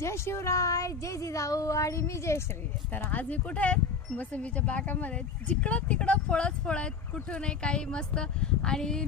जय शिवराय, जय जिजाऊ आणि मी जय श्री. तर आज मी कुठे आहे? मोसंबीच्या बागामध्ये. जिकडं तिकडं फळच फळ आहेत, कुठूनही काही मस्त. आणि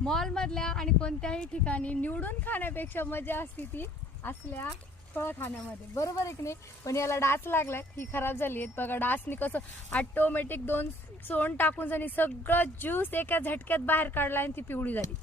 मॉलमधल्या आणि कोणत्याही ठिकाणी निवडून खाण्यापेक्षा मजा असते ती असल्या फळं खाण्यामध्ये, बरोबर आहे की नाही? पण याला डास लागलाय, ही खराब झाली आहेत बघा. डासनी कसं ऑटोमॅटिक 2 सोंड टाकून जाणी सगळं ज्यूस एका झटक्यात बाहेर काढला आणि ती पिवळी झाली.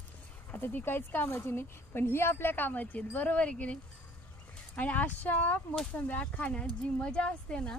आता ती काहीच कामाची नाही, पण ही आपल्या कामाची आहेत, बरोबर आहे की नाही? आणि अशा मोसंब्या खाण्यात जी मजा असते ना,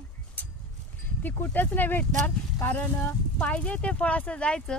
ती कुठेच नाही भेटणार. कारण पाहिजे ते फळ असं जायचं,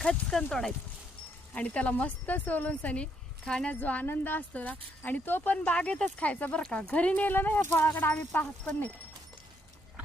खचकन तोडायचं आणि त्याला मस्त सोलून सनी खाण्यात जो आनंद असतो ना, आणि तो पण बागेतच खायचा बरं का. घरी नेलं ना ह्या फळाकडे आम्ही पाहत पण नाही.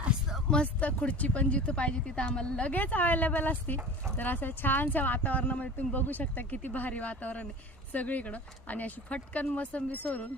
असं मस्त खुर्ची पण जिथं पाहिजे तिथं आम्हाला लगेच अवेलेबल असते. तर असं छानशा वातावरणामध्ये तुम्ही बघू शकता किती भारी वातावरण आहे सगळीकडं. आणि अशी फटकन मोसंबी सोलून